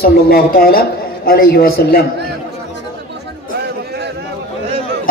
सल्लल्लाहु ताला अलैहि वसल्लम।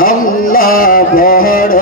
अल्लाह बड़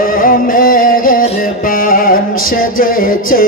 मेहरबान सजेছে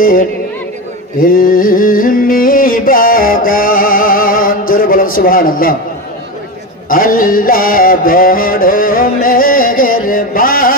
इल्मी बागान। जोरे बोलें सुभान अल्लाह। अल्लाह बड़ मेहरबान,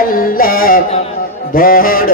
अल्लाह बड़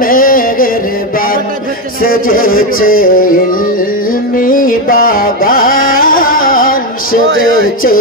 मेहरबान सजेছে इल्मी बागान, सजेছে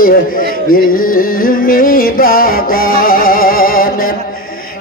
इल्मी बागान।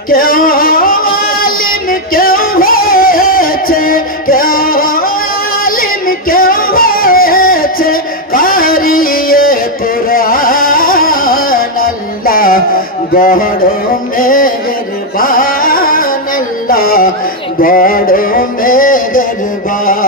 क्यों आलिम क्यों হয়েছে, क्यों आलिम क्यों হয়েছে কারিয়ে কুরআন। अल्लाह बड़ मेहरबान, अल्लाह बड़ मेहरबान।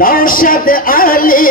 नौशद आली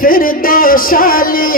फिरदौस आली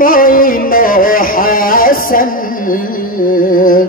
मोइन हासन।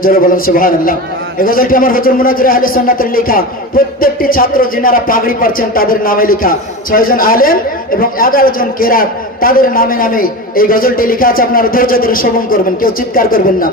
जोरे बोलें सुभान अल्लाह। এই গজলটি আমার হুজুর মুনাজ্জির আহলে সুন্নাতের লেখা। প্রত্যেকটি ছাত্র যিনারা পাগড়ি পড়ছেন তাদের নামে লেখা। 6 জন আলেম এবং 11 জন কেরাত তাদের নামে নামে এই গজলটি লেখা আছে। আপনারা ধৈর্য ধরে শ্রবণ করবেন, কেউ চিৎকার করবেন না।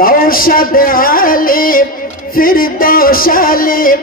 নওশাদ আলিম ফিরদৌস আলিম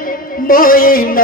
मोइन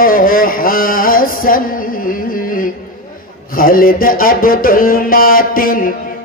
हासन, खालिद अब्दुल मातिन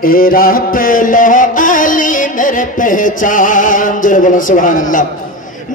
एरा पेलो आली मेरे पहचान। जोरे बोलो सुभान अल्लाह।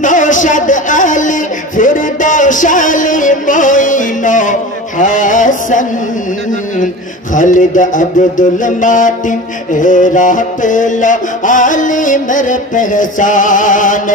नौशद आली फिरदौस आली मोइन हासन, खालिद अब्दुल मातिन एरा पेलो आली मेरे पहचान।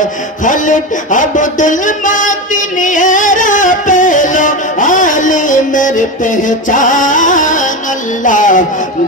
खालिद अब्दुल मातिन एरा पेलो आली मेरे पहचान। अल्लाह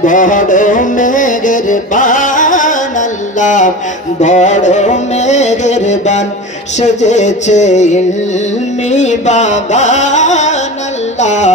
बड़ मेहरबान, अल्लाह बड़ मेहरबान सजेছে इल्मी बागान। अल्लाह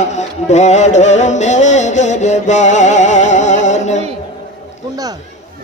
बड़ मेहरबान।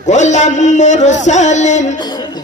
গোলাম মুরসালিন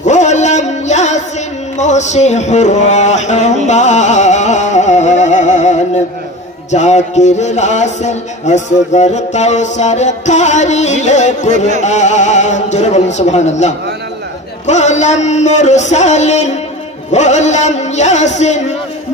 গোলাম ইয়াসিন মশিহুর রহমান, জাকির রাসেল আসগর কাউসার কারিয়ে কুরআন। জোরে বলুন সুবহানাল্লাহ। গোলাম মুরসালিন গোলাম ইয়াসিন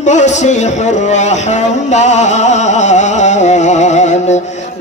মশিহুর রহমান,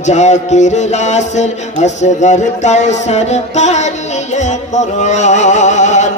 জাকির রাসেল আসগর কাউসার কারিয়ে কুরআন।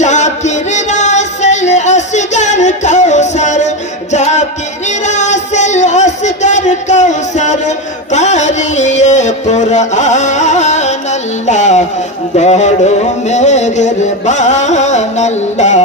জাকির রাসেল আসগর কাউসার, জাকির রাসেল আসগর কাউসার কারিয়ে কুরআন। अल्लाह बड़ मेहरबान, अल्लाह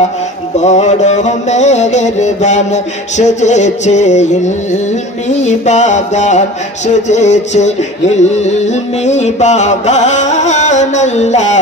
बड़ मेहरबान सजेছে इल्मी बागान, सजेছে इल्मी बागान। अल्लाह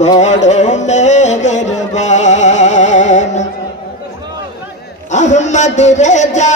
बड़ मेहरबान। अहमद रेजा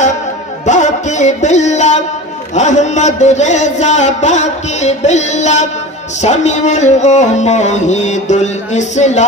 बाकी बिल्ला, अहमद रेजा बाकी बिल्ला समीउल ओ मोहिदुल इस्लाम।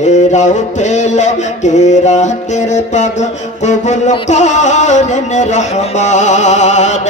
एराও পেলো কেরা তেরে পাগ কবুল করেন রহমান।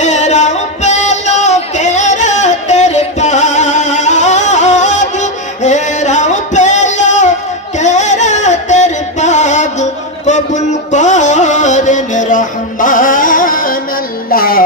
এরাও পেলো কেরা তেরে পাগ, এরাও পেলো কেরা তেরে পাগ কবুল করেন রহমান। अल्लाह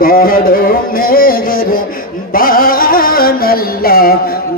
बड़ मेहरबान, अल्लाह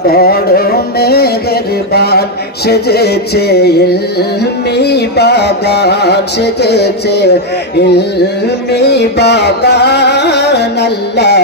बड़ मेहरबान सजेছে इल्मी बागान, सजेছে इल्मी बागान। अल्लाह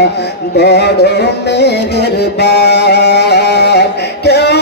बड़ मेहरबान। क्यों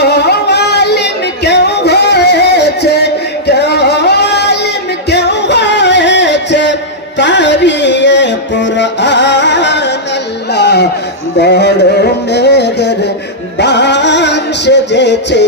आलिम क्यों হয়েছে, क्यों आलिम क्यों হয়েছে কারিয়ে কুরআন। अल्लाह बड़ मेहरबान सजेছে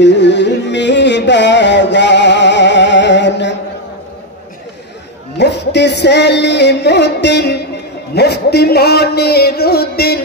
इल्मी बागान। मुफ्ती सलीमुद्दीन मुफ्ती मनिरुद्दीन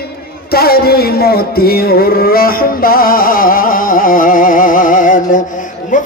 कारी मोतिउर रहमान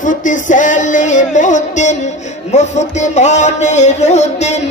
মুফতি সেলিমউদ্দিন মুফতি মনিরউদ্দিন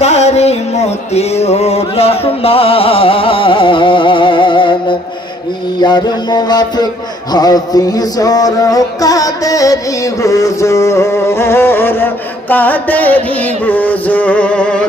কারি মতিউর রহমান ইয়ার মুওয়াফিক হাফিজুর কাদেরি হুজুর কাদেরি হুজুর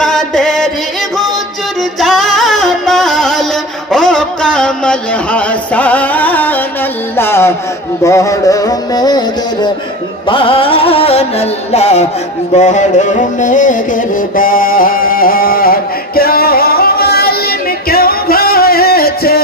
কাদেরি হুজুর জামাল ও কামল হাসান আল্লাহ বড় মেহেরবান আল্লাহ বড় মেহেরবান কেউ আলিম কেউ হয়েছে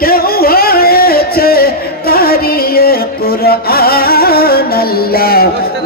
কেউ হয়েছে কারিয়ে কুরআন আল্লাহ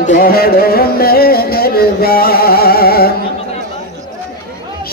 বড় মেহেরবান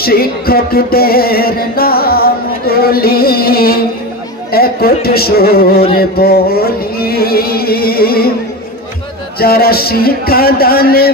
শিক্ষকদের নামগুলি একট সুর বলি যারা শিক্ষা দানে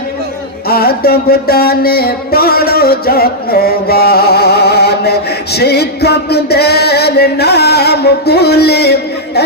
আদব দানে বড় যত্নবান শিক্ষকদের নামগুলি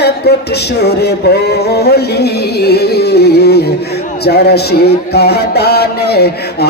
একট সুরে বলি যারা শিক্ষা দানে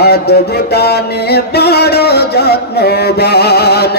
আদব দানে বড় যত্নবান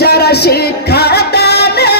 যারা শিক্ষা দানে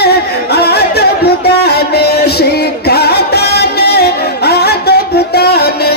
আদব দানে শিক্ষা দানে আদব দানে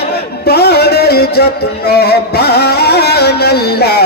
বড় যত্নবান আল্লাহ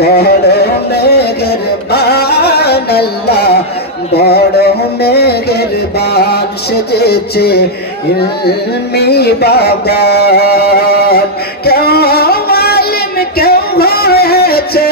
বড় মেহেরবান আল্লাহ বড় মেহেরবান সেজেছে ইলমি বাগান কেউ আলিম কেউ হয়েছে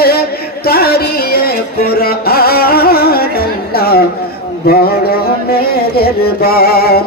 কারিয়ে কুরআন আল্লাহ বড় মেহেরবান